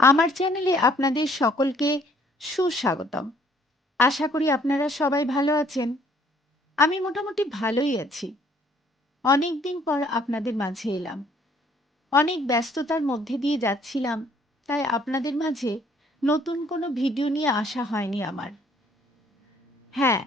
আমার চ্যানেলে আপনাদের সকলকে সুস্বাগতম। আশা করি আপনারা সবাই ভালো আছেন। আমি মোটামুটি ভালোই আছি। অনেকদিন পর আপনাদের মাঝে এলাম। অনেক ব্যস্ততার মধ্যে দিয়ে যাচ্ছিলাম, তাই আপনাদের মাঝে নতুন কোনো ভিডিও নিয়ে আসা হয়নি আমার। হ্যাঁ,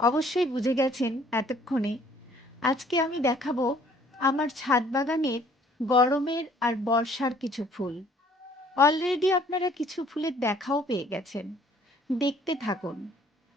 অবশ্যই বুঝে গেছেন এতক্ষণে। আজকে আমি দেখাবো আমার ছাদ বাগানের গরমের আর বর্ষার কিছু ফুল। অলরেডি আপনারা কিছু ফুলের দেখাও পেয়ে গেছেন। দেখতে থাকুন,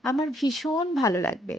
আমার ভীষণ ভালো লাগবে।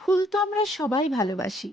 ফুল তো আমরা সবাই ভালোবাসি।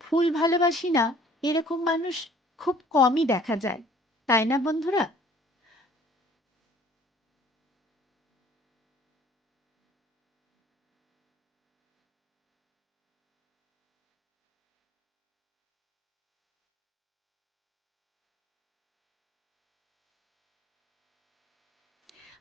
ফুল ভালোবাসি না এরকম মানুষ খুব কমই দেখা যায়, তাই না বন্ধুরা?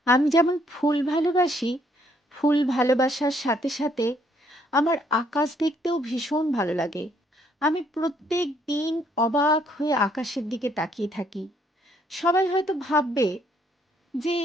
আমি যেমন ফুল ভালোবাসি, ফুল ভালোবাসার সাথে সাথে আমার আকাশ দেখতেও ভীষণ ভালো লাগে। আমি প্রত্যেক দিন অবাক হয়ে আকাশের দিকে তাকিয়ে থাকি। সবাই হয়তো ভাববে যে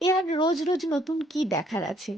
এ আর রোজ রোজ নতুন কি দেখার আছে।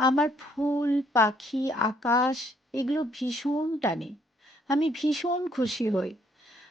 আমার ফুল, পাখি, আকাশ এগুলো ভীষণ টানে। আমি ভীষণ খুশি হই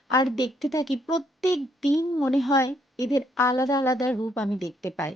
আর দেখতে থাকি। প্রত্যেক দিন মনে হয় এদের আলাদা আলাদা রূপ আমি দেখতে পাই।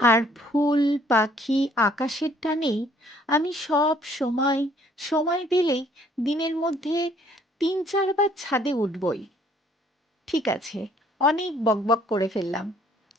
আর ফুল, পাখি, আকাশের টানেই আমি সব সময়, সময় পেলেই দিনের মধ্যে ৩-৪ বার ছাদে উঠবই। ঠিক আছে, অনেক বকবক করে ফেললাম।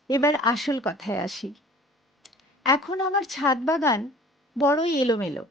এবার আসল কথায় আসি। এখন আমার ছাদ বাগান বড়ই এলোমেলো,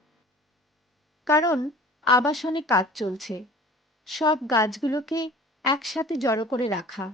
কারণ আবাসনে কাজ চলছে। সব গাছগুলোকে একসাথে জড়ো করে রাখা,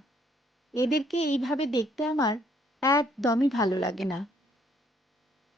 এদেরকে এইভাবে দেখতে আমার একদমই ভালো লাগে না।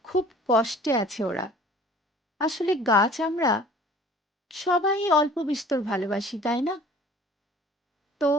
খুব কষ্টে আছে ওরা। আসলে গাছ আমরা সবাই অল্প বিস্তর ভালোবাসি, তাই না? তো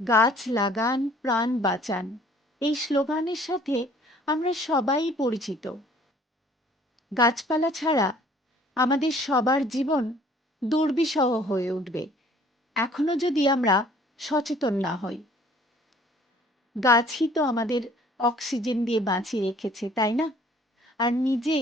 গাছ লাগান প্রাণ বাঁচান, এই স্লোগানের সাথে আমরা সবাই পরিচিত। গাছপালা ছাড়া আমাদের সবার জীবন দুর্বিষহ হয়ে উঠবে, এখনো যদি আমরা সচেতন না হই। গাছই তো আমাদের অক্সিজেন দিয়ে বাঁচিয়ে রেখেছে, তাই না? আর নিজে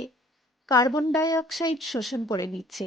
কার্বন ডাই অক্সাইড শোষণ করে নিচ্ছে।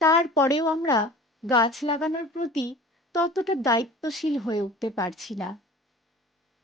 তারপরেও আমরা গাছ লাগানোর প্রতি ততটা দায়িত্বশীল হয়ে উঠতে পারছি না।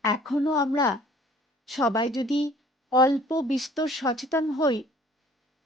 এখনো আমরা সবাই যদি অল্প বিস্তর সচেতন হই,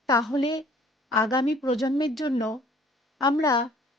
তাহলে আগামী প্রজন্মের জন্য আমরা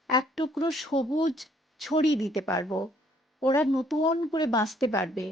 এক টুকরো সবুজ ছড়িয়ে দিতে পারবো। ওরা নতুন করে বাঁচতে পারবে।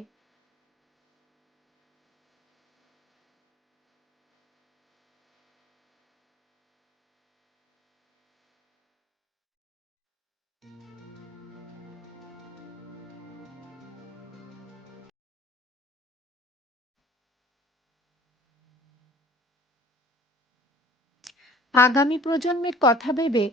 আগামী প্রজন্মের কথা ভেবে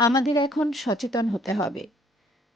আমাদের এখন সচেতন হতে হবে,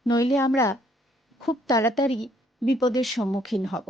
নইলে আমরা খুব তাড়াতাড়ি বিপদের সম্মুখীন হব।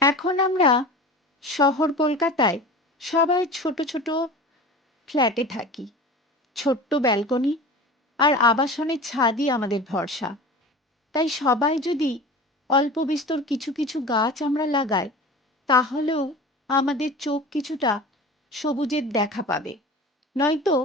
এখন আমরা শহর কলকাতায় সবাই ছোট ছোট ফ্ল্যাটে থাকি। ছোট্ট ব্যালকনি আর আবাসনের ছাদই আমাদের ভরসা। তাই সবাই যদি অল্প বিস্তর কিছু কিছু গাছ আমরা লাগাই, তাহলেও আমাদের চোখ কিছুটা সবুজের দেখা পাবে। নয়তো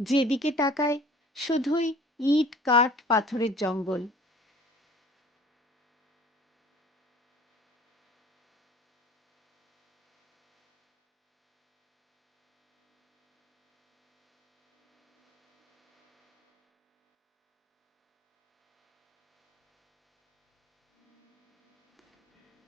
যেদিকে তাকায় শুধুই ইট, কাঠ, পাথরের জঙ্গল।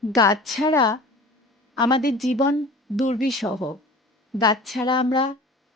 গাছ ছাড়া আমাদের জীবন দুর্বিষহ। গাছ ছাড়া আমরা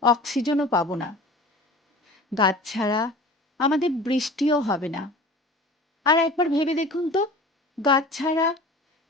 অক্সিজেনও পাবো না। গাছ ছাড়া আমাদের বৃষ্টিও হবে না। আর একবার ভেবে দেখুন তো, গাছ ছাড়া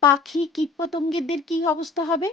পাখি কীটপতঙ্গেদের কি অবস্থা হবে?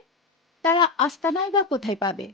তারা আস্তানাই বা কোথায় পাবে?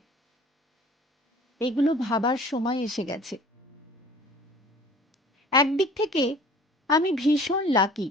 এগুলো ভাবার সময় এসে গেছে। একদিক থেকে আমি ভীষণ লাকি।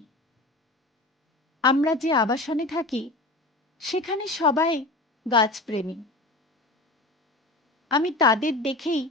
আমরা যে আবাসনে থাকি সেখানে সবাই গাছপ্রেমী। আমি তাদের দেখেই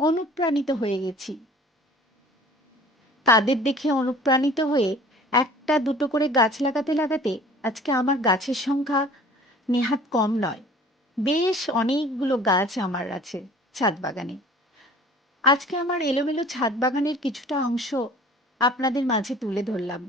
অনুপ্রাণিত হয়ে গেছি। তাদের দেখে অনুপ্রাণিত হয়ে একটা দুটো করে গাছ লাগাতে লাগাতে আজকে আমার গাছের সংখ্যা নেহাত কম নয়। বেশ অনেকগুলো গাছ আমার আছে ছাদ বাগানে। আজকে আমার এলোমেলো ছাদ বাগানের কিছুটা অংশ আপনাদের মাঝে তুলে ধরলাম,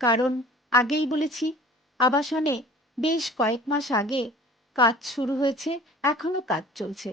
কারণ আগেই বলেছি আবাসনে বেশ কয়েক মাস আগে কাজ শুরু হয়েছে, এখনো কাজ চলছে।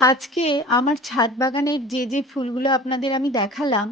আজকে আমার ছাদ বাগানের যে যে ফুলগুলো আপনাদের আমি দেখালাম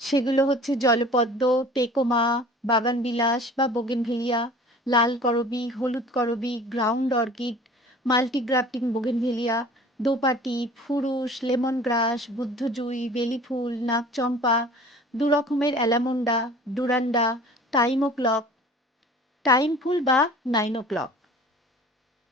সেগুলো হচ্ছে জলপদ্ম, টেকোমা, বাগানবিলাস বা বোগেনভেলিয়া, লাল করবী, হলুদ করবী, গ্রাউন্ড অর্কিড, মাল্টিগ্রাফটিং বোগেনভেলিয়া, দোপাটি, ফুরুষ, লেমন গ্রাস, বুদ্ধজুই, বেলি ফুল, নাকচম্পা, দু রকমের allamanda, duranta, time o'clock, time ফুল বা 9 o'clock,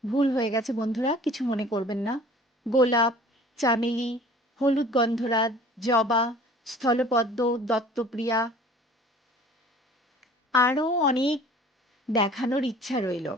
ভুল হয়ে গেছে বন্ধুরা, কিছু মনে করবেন না, গোলাপ, চামেলি, হলুদ গন্ধরাজ, জবা, স্থলপদ্ম, দত্তপ্রিয়া, আরও অনেক দেখানোর ইচ্ছা রইল।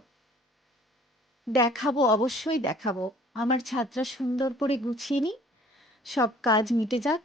দেখাবো, অবশ্যই দেখাবো। আমার ছাদটা সুন্দর করে গুছিয়ে নিই, সব কাজ মিটে যাক,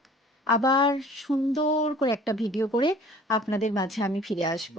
আবার সুন্দর করে একটা ভিডিও করে আপনাদের মাঝে আমি ফিরে আসব।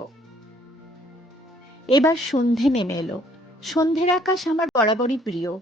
এবার সন্ধে নেমে এলো। সন্ধ্যের আকাশ আমার বরাবরই প্রিয়।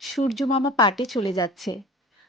সূর্য মামা পাটে চলে যাচ্ছে।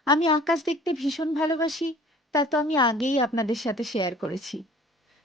আমি আকাশ দেখতে ভীষণ ভালোবাসি, তা তো আমি আগেই আপনাদের সাথে শেয়ার করেছি।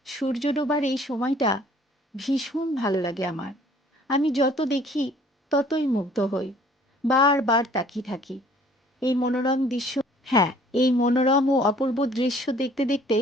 সূর্য ডোবার এই সময়টা ভীষণ ভালো লাগে আমার। আমি যত দেখি ততই মুগ্ধ হই, বারবার তাকিয়ে থাকি এই মনোরম দৃশ্য। হ্যাঁ, এই মনোরম ও অপূর্ব দৃশ্য দেখতে দেখতে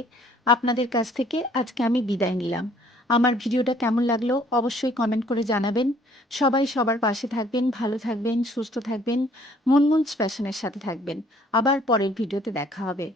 আপনাদের কাছ থেকে আজকে আমি বিদায় নিলাম। আমার ভিডিওটা কেমন লাগলো অবশ্যই কমেন্ট করে জানাবেন। সবাই সবার পাশে থাকবেন, ভালো থাকবেন, সুস্থ থাকবেন, মুনমুনস ফ্যাশনের সাথে থাকবেন। আবার পরের ভিডিওতে দেখা হবে।